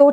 तो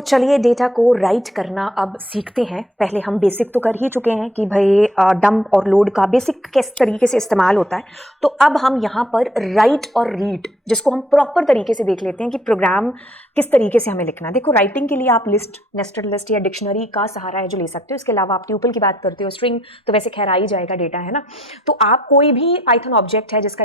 चलिए डेटा को राइट करना अब सीखते हैं। पहले हम बेसिक तो कर ही चुके हैं कि भाई डंप और लोड का बेसिक किस तरीके से इस्तेमाल होता है। तो अब हम यहाँ पर राइट और रीड, जिसको हम प्रॉपर तरीके से देख लेते हैं कि प्रोग्राम किस तरीके से हमें लिखना है। देखो, राइटिंग के लिए आप लिस्ट, नेस्टेड लिस्ट या डिक्शनरी का सहारा है जो ले सकते हो। इसके अलावा आप ट्यूपल की बात करते हो, स्ट्रिंग तो वैसे खैर आ ही जाएगा, डेटा है ना। तो आप कोई भी पाइथन ऑब्जेक्ट है जिसका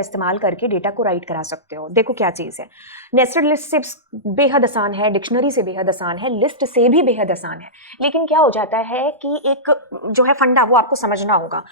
इस्तेमाल करके डेटा को राइट करा सकते हो। देखो क्या चीज़ है, नेस्टेड लिस्ट से बेहद आसान है, डिक्शनरी से बेहद आसान है, लिस्ट से भी बेहद आसान है। लेकिन क्या हो जाता है कि एक जो है फंडा, वो आपको समझना होगा।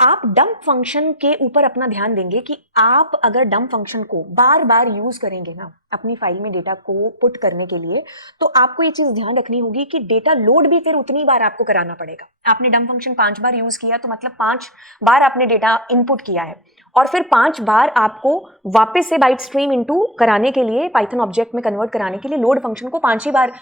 आप डंप फंक्शन के ऊपर अपना ध्यान देंगे कि आप अगर डंप फंक्शन को बार बार यूज करेंगे ना अपनी फाइल में डेटा को पुट करने के लिए, तो आपको ये चीज ध्यान रखनी होगी कि डेटा लोड भी फिर उतनी बार आपको कराना पड़ेगा। आपने डंप फंक्शन 5 बार यूज किया तो मतलब 5 बार आपने डेटा इनपुट किया है, और फिर 5 बार आपको वापस से बाइट स्ट्रीम इनटू कराने के लिए, पाइथन ऑब्जेक्ट में कन्वर्ट कराने के लिए लोड फंक्शन को 5 ही बार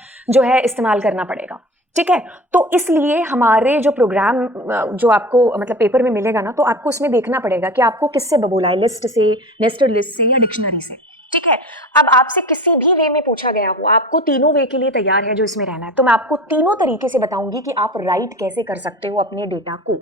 जो है इस्तेमाल करना पड़ेगा। ठीक है, तो इसलिए हमारे जो प्रोग्राम जो आपको मतलब पेपर में मिलेगा ना, तो आपको उसमें देखना पड़ेगा कि आपको किससे बोला है, लिस्ट से, नेस्टेड लिस्ट से या डिक्शनरी से। ठीक है, अब आपसे किसी भी वे में पूछा गया हो, आपको तीनों वे के लिए तैयार है जो इसमें रहना है, तो मैं आपको तीनों तरीके से बताऊंगी कि आप राइट कैसे कर सकते हो अपने डेटा को।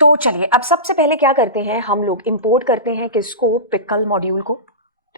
तो चलिए, अब सबसे पहले क्या करते हैं, हम लोग इंपोर्ट करते हैं किसको, पिकल मॉड्यूल को।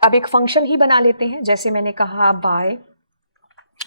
अब एक फंक्शन ही बना लेते हैं, जैसे मैंने कहा बाय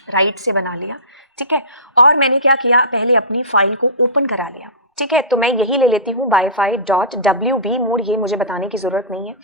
राइट से बना लिया। ठीक है, और मैंने क्या किया, पहले अपनी फाइल को ओपन करा लिया। ठीक है, तो मैं यही ले लेती हूँ byfile.wb मोड, ये मुझे बताने की जरूरत नहीं है।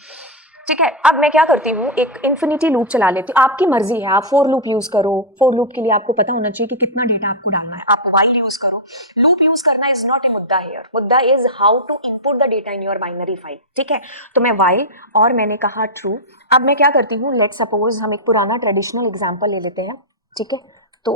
ठीक है, अब मैं क्या करती हूँ, एक इन्फिनिटी लूप चला लेती हूँ। आपकी मर्जी है, आप फॉर लूप यूज करो। फॉर लूप के लिए आपको पता होना चाहिए कि कितना डेटा आपको डालना है। आप व्हाइल यूज करो, लूप यूज करना इज नॉट ए मुद्दा हियर, मुद्दा is how to input the data in your binary file. ठीक है, तो मैं व्हाइल और मैंने कहा ट्रू। अब मैं क्या करती हूँ, लेट सपोज हम एक पुराना ट्रेडिशनल एग्जाम्पल ले लेते हैं। ठीक है, तो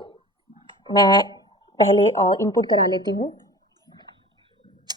मैं पहले इनपुट करा लेती हूँ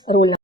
रोल।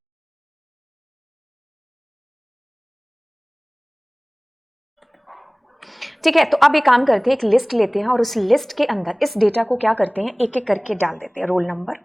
ठीक है, तो अब एक काम करते हैं, एक लिस्ट लेते हैं और उस लिस्ट के अंदर इस डेटा को क्या करते हैं, एक एक करके डाल देते हैं, रोल नंबर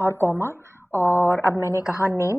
और कॉमा, और अब मैंने कहा नेम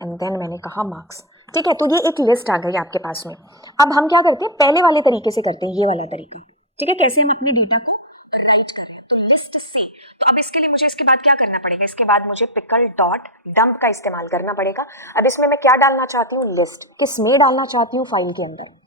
एंड देन मैंने कहा मार्क्स। ठीक है, तो ये एक लिस्ट आ गई आपके पास में। अब हम क्या करते हैं, पहले वाले तरीके से करते हैं, ये वाला तरीका। ठीक है, कैसे हम अपने डेटा को राइट कर रहे हैं, तो लिस्ट से। तो अब इसके लिए मुझे इसके बाद क्या करना पड़ेगा, इसके बाद मुझे पिकल डॉट डंप का इस्तेमाल करना पड़ेगा। अब इसमें मैं क्या डालना चाहती हूँ, लिस्ट किस में डालना चाहती हूँ, फाइल के अंदर।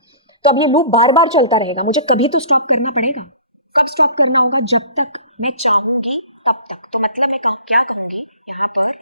तो अब ये लूप बार बार चलता रहेगा, मुझे कभी तो स्टॉप करना पड़ेगा। कब स्टॉप करना होगा, जब तक मैं चाहूंगी तब तक। तो मतलब मैं क्या कहूंगी यहाँ पर,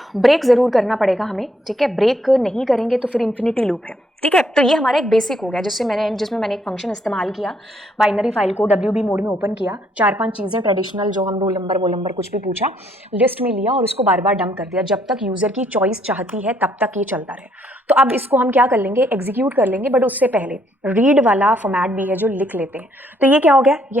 ब्रेक जरूर करना पड़ेगा हमें। ठीक है, ब्रेक नहीं करेंगे तो फिर इन्फिनिटी लूप है। ठीक है, तो ये हमारा एक बेसिक हो गया जिसमें मैंने एक फंक्शन इस्तेमाल किया, बाइनरी फाइल को WB मोड में ओपन किया, 4-5 चीजें ट्रेडिशनल जो हम रोल नंबर वो नंबर कुछ भी पूछा, लिस्ट में लिया और उसको बार बार डंप कर दिया, जब तक यूजर की चॉइस चाहती है तब तक ये चलता रहे। तो अब इसको हम क्या कर लेंगे, एग्जीक्यूट कर लेंगे, बट उससे पहले रीड वाला फॉर्मेट भी है जो लिख लेते हैं। तो ये क्या हो गया, ये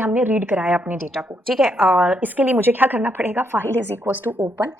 हमने रीड कराया अपने डेटा को। ठीक है, इसके लिए मुझे क्या करना पड़ेगा, file is equal to open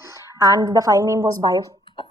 and the file name was by,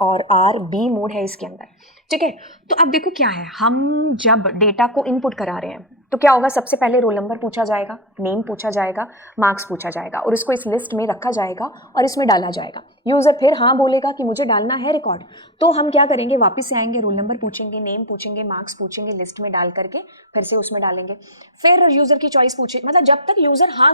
और RB मोड है इसके अंदर। ठीक है, तो अब देखो क्या है, हम जब डेटा को इनपुट करा रहे हैं तो क्या होगा, सबसे पहले रोल नंबर पूछा जाएगा, नेम पूछा जाएगा, मार्क्स पूछा जाएगा, और इसको इस लिस्ट में रखा जाएगा और इसमें डाला जाएगा। यूजर फिर हाँ बोलेगा कि मुझे डालना है रिकॉर्ड, तो हम क्या करेंगे, वापस से आएंगे, रोल नंबर पूछेंगे, नेम पूछेंगे, मार्क्स पूछेंगे, लिस्ट में डाल करके फिर से उसमें डालेंगे। फिर यूजर की चॉइस पूछे, मतलब जब तक यूजर हाँ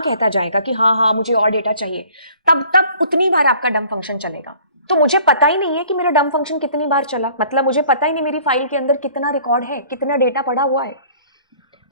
कहता जाएगा कि हाँ हाँ मुझे और डेटा चाहिए, तब तक उतनी बार आपका डंप फंक्शन चलेगा। तो मुझे पता ही नहीं है कि मेरा डंप फंक्शन कितनी बार चला, मतलब मुझे पता ही नहीं मेरी फाइल के अंदर कितना रिकॉर्ड है, कितना डेटा पड़ा हुआ है।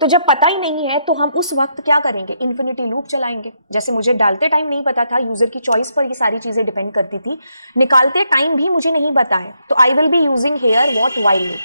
तो जब पता ही नहीं है तो हम उस वक्त क्या करेंगे, इन्फिनिटी लूप चलाएंगे। जैसे मुझे डालते टाइम नहीं पता था, यूजर की चॉइस पर ये सारी चीजें डिपेंड करती थी, निकालते टाइम भी मुझे नहीं पता है, तो I will be using here what, while loop.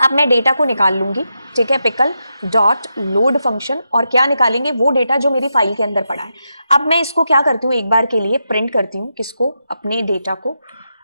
अब मैं डेटा को निकाल लूंगी। ठीक है, पिकल डॉट लोड फंक्शन, और क्या निकालेंगे, वो डेटा जो मेरी फाइल के अंदर पड़ा है। अब मैं इसको क्या करती हूँ, एक बार के लिए प्रिंट करती हूँ, किसको, अपने डेटा को।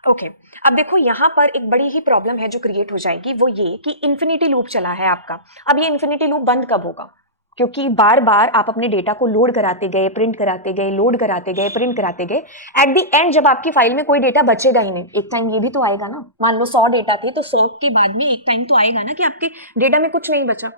ओके, अब देखो यहाँ पर एक बड़ी ही प्रॉब्लम है जो क्रिएट हो जाएगी, वो ये कि इन्फिनिटी लूप चला है आपका। अब ये इन्फिनिटी लूप बंद कब होगा, क्योंकि बार बार आप अपने डेटा को लोड कराते गए, प्रिंट कराते गए, लोड कराते गए, प्रिंट कराते गए, एट द एंड जब आपकी फाइल में कोई डेटा बचेगा ही नहीं, एक टाइम ये भी तो आएगा ना, मान लो 100 डेटा थे तो 100 के बाद में एक टाइम तो आएगा ना कि आपके डेटा में कुछ नहीं बचा।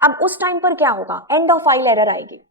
अब उस टाइम पर क्या होगा, एंड ऑफ फाइल एरर आएगी।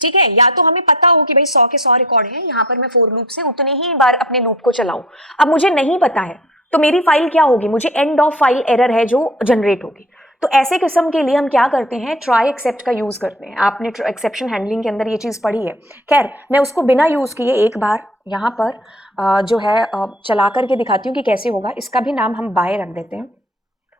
ठीक है, या तो हमें पता हो कि भाई 100 के 100 रिकॉर्ड हैं, यहां पर मैं फॉर लूप से उतने ही बार अपने लूप को चलाऊं। अब मुझे नहीं पता है, तो मेरी फाइल क्या होगी, मुझे एंड ऑफ फाइल एरर है जो जनरेट होगी। तो ऐसे किस्म के लिए हम क्या करते हैं, ट्राई एक्सेप्ट का यूज करते हैं। आपने एक्सेप्शन हैंडलिंग के अंदर ये चीज पढ़ी है। खैर मैं उसको बिना यूज किए एक बार यहां पर जो है चला करके दिखाती हूँ कि कैसे होगा। इसका भी नाम हम बाय रख देते हैं,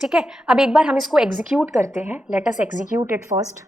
ठीक है। अब एक बार हम इसको एग्जीक्यूट करते हैं, let us execute it first.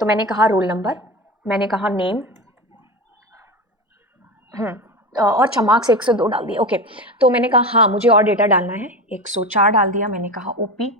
तो मैंने कहा रोल नंबर, मैंने कहा नेम, और अच्छा मार्क्स 102 डाल दिया, ओके। तो मैंने कहा हाँ मुझे और डेटा डालना है, 104 डाल दिया। मैंने कहा ओपी,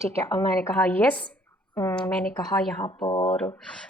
ठीक है। अब मैंने कहा यस, मैंने कहा यहाँ पर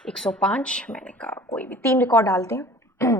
105, मैंने कहा कोई भी 3 रिकॉर्ड डालते हैं।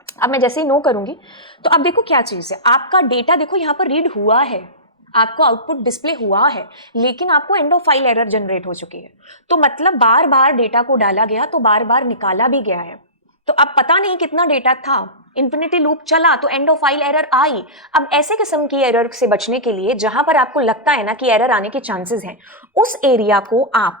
अब मैं जैसे ही नो करूंगी तो अब देखो क्या चीज़ है, आपका डेटा देखो यहाँ पर रीड हुआ है, आपको आउटपुट डिस्प्ले हुआ है, लेकिन आपको and of file error generate हो चुकी है। तो मतलब बार बार डेटा को डाला गया तो बार बार निकाला भी गया है। तो अब पता नहीं कितना डेटा था, इन्फिनिटी लूप चला तो एंड ऑफ फाइल एरर आई। अब ऐसे किस्म की एरर से बचने के लिए जहां पर आपको लगता है ना कि एरर आने के चांसेस हैं, उस एरिया को आप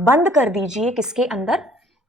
बंद कर दीजिए, किसके अंदर,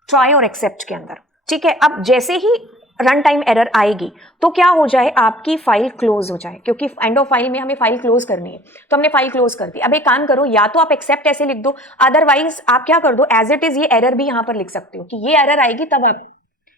ट्राई और एक्सेप्ट के अंदर, ठीक है। अब जैसे ही रन टाइम एरर आएगी तो क्या हो जाए, आपकी फाइल क्लोज हो जाए, क्योंकि एंड ऑफ फाइल में हमें फाइल क्लोज करनी है। तो हमने फाइल क्लोज कर दी। अब एक काम करो, या तो आप एक्सेप्ट ऐसे लिख दो, अदरवाइज आप क्या कर दो, एज इट इज ये एरर भी यहां पर लिख सकते हो कि ये एरर आएगी तब आप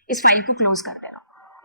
इस फाइल को क्लोज कर देना।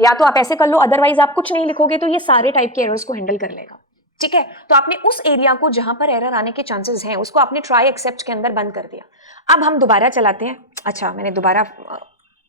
या तो आप ऐसे कर लो, अदरवाइज आप कुछ नहीं लिखोगे तो ये सारे टाइप के एरर्स को हैंडल कर लेगा, ठीक है। तो आपने उस एरिया को जहां पर एरर आने के चांसेस हैं उसको आपने ट्राई एक्सेप्ट के अंदर बंद कर दिया। अब हम दोबारा चलाते हैं। अच्छा मैंने दोबारा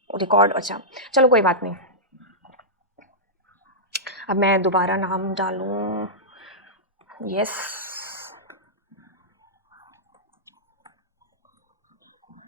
रिकॉर्ड, अच्छा चलो कोई बात नहीं। अब मैं दोबारा नाम डालूं, यस,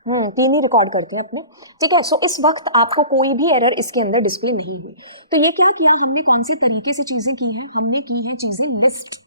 तीन ही रिकॉर्ड करते हैं अपने, ठीक है। सो इस वक्त आपको कोई भी एरर इसके अंदर डिस्प्ले नहीं हुई। तो ये क्या किया हमने, कौन से तरीके से चीजें की हैं, हमने की है चीजें लिस्ट,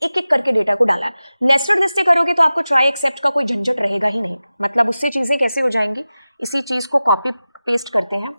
एक एक करके डेटा को डाला। नेस्टेड लिस्ट करोगे तो आपको ट्राई एक्सेप्ट का कोई झंझट रहेगा ही नहीं। मतलब उससे चीजें कैसे हो जाएंगी, इसी चीज को कॉपी पेस्ट करते हैं,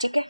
ठीक है।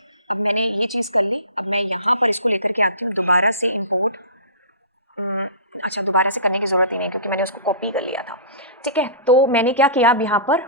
मैंने ये चीज कर ली, मैं ये इसको लेकर के आती हूँ दोबारा से। अच्छा दोबारा से करने की जरूरत ही नहीं क्योंकि मैंने उसको कॉपी कर लिया था, ठीक है। तो मैंने क्या किया, अब यहाँ पर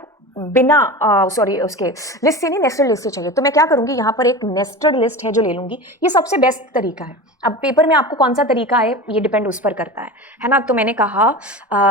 बिना सॉरी उसके लिस्ट से नहीं, नेस्टेड लिस्ट से चाहिए। तो मैं क्या करूंगी, यहाँ पर एक नेस्टेड लिस्ट है जो ले लूंगी, ये सबसे बेस्ट तरीका है। अब पेपर में आपको कौन सा तरीका है ये डिपेंड उस पर करता है ना। तो मैंने कहा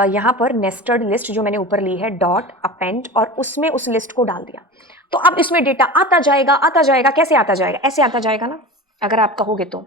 यहाँ पर नेस्टेड लिस्ट जो मैंने ऊपर ली है, डॉट अपेंड, और उसमें उस लिस्ट को डाल दिया। तो अब इसमें डेटा आता जाएगा। कैसे आता जाएगा, ऐसे आता जाएगा ना, अगर आप कहोगे तो।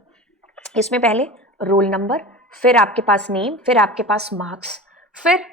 इसमें पहले रोल नंबर, फिर आपके पास नेम, फिर आपके पास मार्क्स, फिर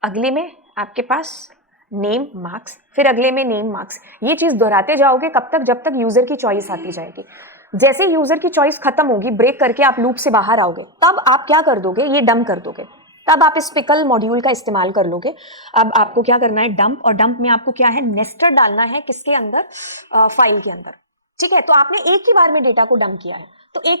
अगले में आपके पास नेम मार्क्स, फिर अगले में नेम मार्क्स। ये चीज दोहराते जाओगे कब तक, जब तक यूजर की चॉइस आती जाएगी। जैसे यूजर की चॉइस खत्म होगी, ब्रेक करके आप लूप से बाहर आओगे, तब आप क्या कर दोगे, ये डंप कर दोगे, तब आप इस पिकल मॉड्यूल का इस्तेमाल कर लोगे। अब आपको क्या करना है, डंप, और डंप में आपको क्या है, नेस्टेड डालना है, किसके अंदर, फाइल के अंदर, ठीक है। तो आपने एक ही बार में डेटा को डंप किया है, तो एक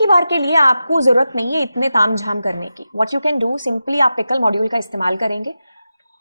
ही बार के लिए आपको जरूरत नहीं है इतने तामझाम करने की। What you can do, simply आप पिकल मॉड्यूल का इस्तेमाल करेंगे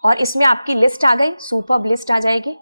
और इसमें आपकी लिस्ट आ गई, सुपर्ब लिस्ट आ जाएगी।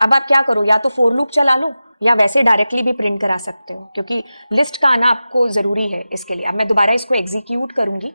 अब आप क्या करो, या तो फॉर लूप चला लो या वैसे डायरेक्टली भी प्रिंट करा सकते हो, क्योंकि लिस्ट का आना आपको जरूरी है इसके लिए। अब मैं दोबारा इसको एग्जीक्यूट करूंगी,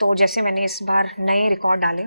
तो जैसे मैंने इस बार नए रिकॉर्ड डाले,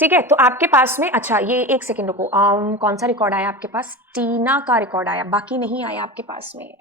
ठीक है। तो आपके पास में, अच्छा ये एक सेकेंड रुको, कौन सा रिकॉर्ड आया आपके पास, टीना का रिकॉर्ड आया, बाकी नहीं आया आपके पास में।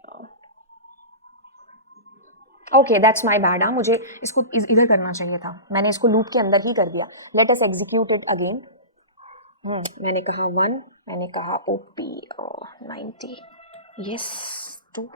ओके दैट्स माय बैड, मुझे इसको इधर करना चाहिए था, मैंने इसको लूप के अंदर ही कर दिया। Let us execute it again. मैंने कहा 1, मैंने कहा ओपी 90, यस 2,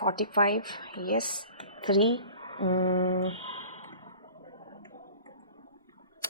45, यस 3,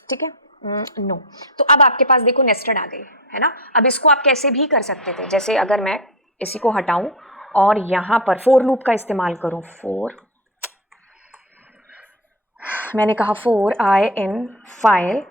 ठीक है, नो। तो अब आपके पास देखो नेस्टेड आ गई है ना। अब इसको आप कैसे भी कर सकते थे, जैसे अगर मैं इसी को हटाऊं और यहां पर फोर लूप का इस्तेमाल करूं, फोर, मैंने कहा फोर आई इन फाइल।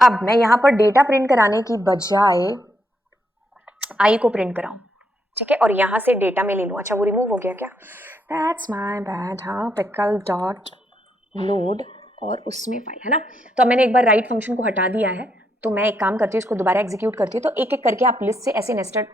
अब मैं यहां पर डेटा प्रिंट कराने की बजाय आई को प्रिंट कराऊं, ठीक है, और यहां से डेटा में ले लूं। अच्छा वो रिमूव हो गया क्या, दैट्स माय बैड। हाँ पिकल डॉट लोड और उसमें फाइल है ना। तो अब मैंने एक बार राइट फंक्शन को हटा दिया है, तो मैं एक काम करती हूँ, इसको दोबारा एग्जीक्यूट करती हूँ। तो एक एक करके आप लिस्ट से ऐसे नेस्टेड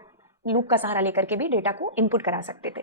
लूप का सहारा लेकर के भी डेटा को इनपुट करा सकते थे।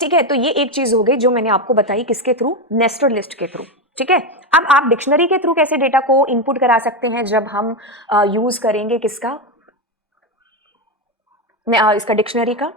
ठीक है, तो ये एक चीज हो गई जो मैंने आपको बताई, किसके थ्रू, नेस्टेड लिस्ट के थ्रू। ठीक है, अब आप डिक्शनरी के थ्रू कैसे डेटा को इनपुट करा सकते हैं, जब हम यूज करेंगे किसका, इसका डिक्शनरी का।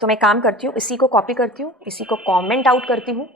तो मैं काम करती हूँ, इसी को कॉपी करती हूँ, इसी को कमेंट आउट करती हूँ।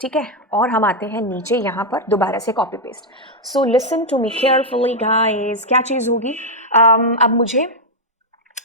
ठीक है, और हम आते हैं नीचे यहाँ पर दोबारा से copy paste. So listen to me carefully guys, क्या चीज़ होगी, अब मुझे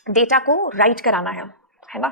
डेटा को राइट कराना है ना,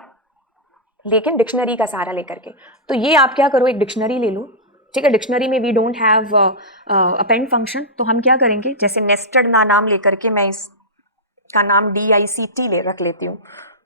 लेकिन डिक्शनरी का सहारा लेकर के। तो ये आप क्या करो, एक डिक्शनरी ले लो। ठीक है, डिक्शनरी में we don't have append function, तो हम क्या करेंगे, जैसे नेस्टेड नाम लेकर के मैं इसका नाम DICT रख लेती हूँ।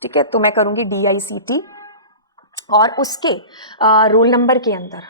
ठीक है, तो मैं करूँगी DICT और उसके रोल नंबर के अंदर,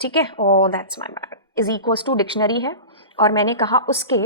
ठीक है, oh that's my bad, is equals to dictionary है, और मैंने कहा उसके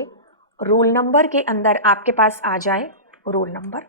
रोल नंबर के अंदर आपके पास आ जाए रोल नंबर,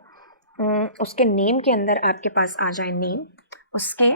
उसके नेम के अंदर आपके पास आ जाए नेम, उसके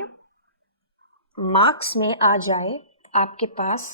मार्क्स में आ जाए आपके पास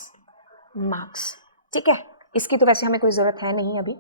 मार्क्स। ठीक है, इसकी तो वैसे हमें कोई ज़रूरत है नहीं अभी।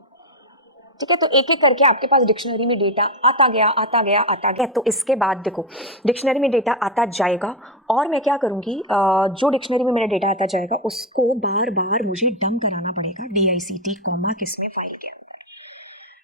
ठीक है, तो एक एक करके आपके पास डिक्शनरी में डेटा आता गया। तो इसके बाद देखो, डिक्शनरी में डेटा आता जाएगा और मैं क्या करूँगी, जो डिक्शनरी में मेरा डेटा आता जाएगा उसको बार बार मुझे डंप कराना पड़ेगा DICT कॉमा किसमें, फाइल के अंदर।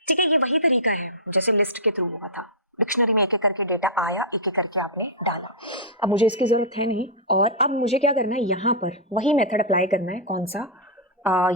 ठीक है, ये वही तरीका है जैसे लिस्ट के थ्रू हुआ था, डिक्शनरी में एक एक करके डेटा आया, एक एक करके आपने डाला। अब मुझे इसकी ज़रूरत है नहीं, और अब मुझे क्या करना है, यहाँ पर वही मेथड अप्लाई करना है, कौन सा,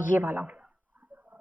ये वाला,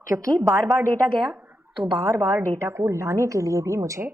क्योंकि बार बार डेटा गया, तो बार बार डेटा को लाने के लिए भी मुझे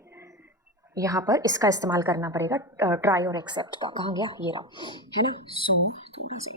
यहाँ पर इसका इस्तेमाल करना पड़ेगा, ट्राई और एक्सेप्ट का। कहाँ गया, ये रहा, है ना। सो थोड़ा सा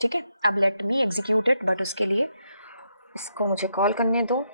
ठीक है, अब let me execute it, but उसके लिए इसको मुझे कॉल करने दो।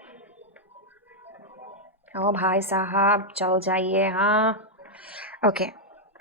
ओ भाई साहब चल जाइए, हाँ ओके।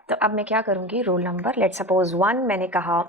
तो अब मैं क्या करूँगी, रोल नंबर लेट सपोज 1, मैंने कहा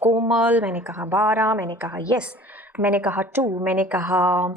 कोमल, मैंने कहा 12, मैंने कहा यस, मैंने कहा 2, मैंने कहा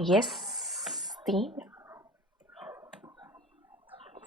यस 3,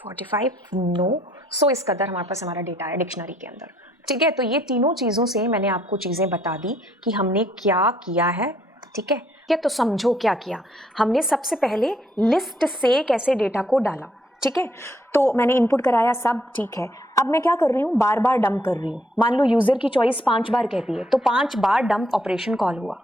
45 नो। सो इस कदर हमारे पास हमारा डेटा है डिक्शनरी के अंदर। ठीक है, तो ये तीनों चीज़ों से मैंने आपको चीज़ें बता दी कि हमने क्या किया है। ठीक है, तो समझो क्या किया हमने। सबसे पहले लिस्ट से कैसे डेटा को डाला, ठीक है, तो मैंने इनपुट कराया, सब ठीक है। अब मैं क्या कर रही हूँ, बार बार डंप कर रही हूँ। मान लो यूजर की चॉइस 5 बार कहती है, तो 5 बार डंप ऑपरेशन कॉल हुआ।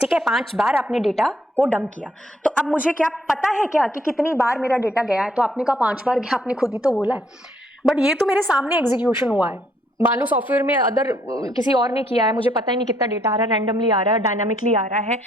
ठीक है, 5 बार आपने डेटा को डंप किया। तो अब मुझे क्या पता है क्या कि कितनी बार मेरा डेटा गया है, तो आपने कहा 5 बार गया, आपने खुद ही तो बोला है, बट ये तो मेरे सामने एग्जीक्यूशन हुआ है। मान लो सॉफ्टवेयर में अदर किसी और ने किया है, मुझे पता ही नहीं कितना डेटा आ रहा है, रैंडमली आ रहा है, डायनामिकली आ रहा है,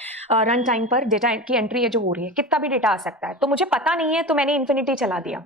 रन टाइम पर डेटा की एंट्री है जो हो रही है, कितना भी डेटा आ सकता है, तो मुझे पता नहीं है, तो मैंने इन्फिनिटी चला दिया।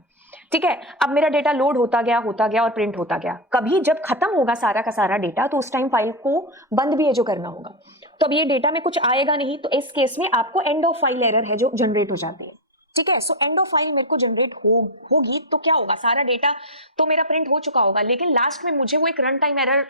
ठीक है, अब मेरा डेटा लोड होता गया और प्रिंट होता गया। कभी जब खत्म होगा सारा का सारा डेटा, तो उस टाइम फाइल को बंद भी है जो करना होगा, तो अब ये डेटा में कुछ आएगा नहीं, तो इस केस में आपको एंड ऑफ फाइल एरर है जो जनरेट हो जाती है। ठीक है, सो एंड ऑफ फाइल मेरे को जनरेट होगी, तो क्या होगा, सारा डेटा तो मेरा प्रिंट हो चुका होगा, लेकिन लास्ट में मुझे वो एक रन टाइम एरर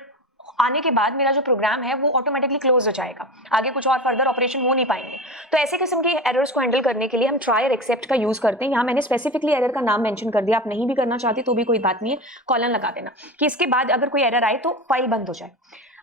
आने के बाद मेरा जो प्रोग्राम है वो ऑटोमेटिकली क्लोज हो जाएगा, आगे कुछ और फर्दर ऑपरेशन हो नहीं पाएंगे। तो ऐसे किस्म के एरर्स को हैंडल करने के लिए हम ट्राई और एक्सेप्ट का यूज करते हैं। यहाँ मैंने स्पेसिफिकली एरर का नाम मेंशन कर दिया, आप नहीं भी करना चाहते तो भी कोई बात नहीं है, कॉलन लगा देना कि इसके बाद अगर कोई एरर आए तो फाइल बंद हो जाए।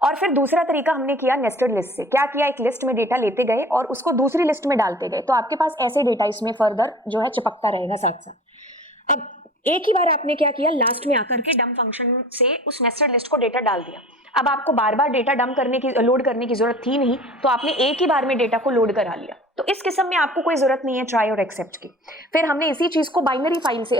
और फिर दूसरा तरीका हमने किया नेस्टेड लिस्ट से। क्या किया, एक लिस्ट में डेटा लेते गए और उसको दूसरी लिस्ट में डालते गए, तो आपके पास ऐसे डेटा इसमें फर्दर जो है चिपकता रहेगा साथ साथ। अब एक ही बार आपने क्या किया, लास्ट में आकर के डंप फंक्शन से उस नेस्टेड लिस्ट को डेटा डाल दिया। अब आपको बार बार डेटा डंप करने की, लोड करने की जरूरत थी नहीं, तो आपने एक ही बार में डेटा को लोड करा लिया। तो इस किस्म में आपको कोई जरूरत नहीं है ट्राई और एक्सेप्ट की। फिर हमने इसी चीज को बाइनरी फाइल से,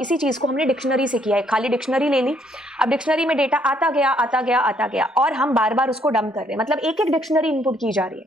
इसी चीज को हमने डिक्शनरी से किया है। खाली डिक्शनरी ले ली, अब डिक्शनरी में डेटा आता गया और हम बार बार उसको डंप कर रहे हैं, मतलब एक एक डिक्शनरी इनपुट की जा रही है।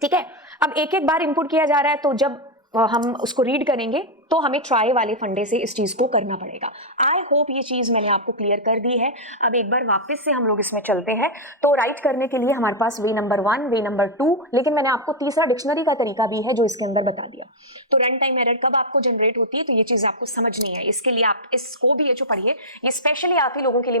ठीक है, अब एक एक बार इनपुट किया जा रहा है, तो जब हम उसको रीड करेंगे तो हमें ट्राई वाले फंडे से इस चीज़ को करना पड़ेगा। आई होप ये चीज़ मैंने आपको क्लियर कर दी है। अब एक बार वापस से हम लोग इसमें चलते हैं। तो राइट करने के लिए हमारे पास वे नंबर 1, वे नंबर 2, लेकिन मैंने आपको तीसरा डिक्शनरी का तरीका भी है जो इसके अंदर बता दिया। तो रन टाइम एरर कब आपको जनरेट होती है, तो ये चीज़ आपको समझनी है। इसके लिए आप इसको भी ये जो पढ़िए, ये स्पेशली आप ही लोगों के लिए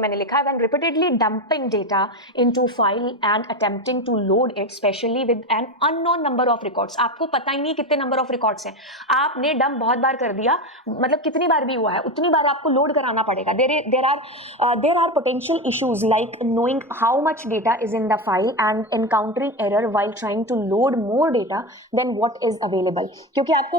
मैंने लिखा है। When repeatedly dumping data into file and attempting to load it specially with an unknown number of records. आपको पता ही नहीं कितने नंबर ऑफ रिकॉर्ड्स हैं, आपने डंप बहुत बार कर दिया, मतलब कितनी बार भी हुआ है उतनी बार आपको लोड कराना पड़ेगा. There are potential issues like knowing how much data is in the file and encountering error while trying to load more data than what is available. क्योंकि आपको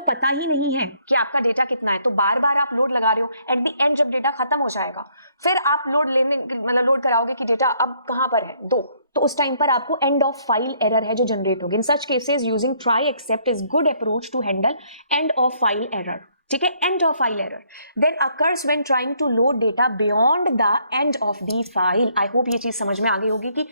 पता ही नहीं है कि आपका डेटा कितना है, तो बार बार आप लोड लगा रहे हो. एट द एंड जब डेटा खत्म हो जाएगा फिर आप लोड कराओगे कि डेटा अब कहां पर है 2, तो उस टाइम पर आपको एंड ऑफ फाइल एरर है जो जनरेट होगी. In such cases using try except is good approach to handle end of file error. ठीक है, end of file error then occurs when trying to load data beyond the end of the file. I hope ये चीज समझ में आ गई होगी कि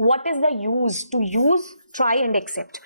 what is the use to use try and accept.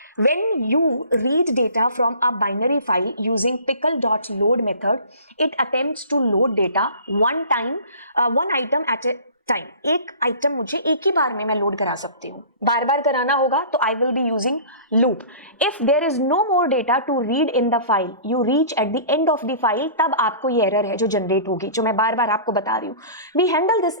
When you read data from a binary file using pickle.load method, it attempts to load data one item at a time. एक item मुझे एक ही बार में मैं load करा सकती हूँ. बार बार कराना होगा तो I will be using loop. If there is no more data to read in the file, you reach at the end of the file, तब आपको ये एरर है जो जनरेट होगी, जो मैं बार बार आपको बता रही हूँ. We handle this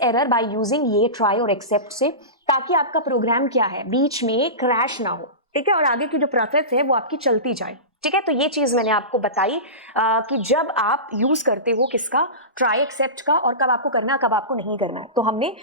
error by using ये try और accept से, ताकि आपका प्रोग्राम क्या है बीच में क्रैश ना हो. ठीक है, और आगे की जो प्रोसेस है वो आपकी चलती जाए. ठीक है, तो ये चीज मैंने आपको बताई कि जब आप यूज करते हो किसका, ट्राई एक्सेप्ट का, और कब आपको करना है कब आपको नहीं करना है. तो हमने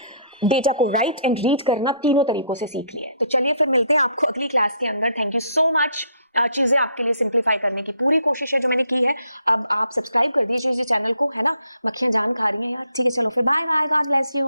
डेटा को राइट एंड रीड करना तीनों तरीकों से सीख लिया. तो चलिए फिर मिलते हैं आपको अगली क्लास के अंदर. Thank you so much. चीजें आपके लिए सिंप्लीफाई करने की पूरी कोशिश है जो मैंने की है. अब आप सब्सक्राइब कर दीजिए इस चैनल को, है ना. मक्खियां जान खा रही हैं यार. ठीक है, चलो फिर bye bye, God bless you.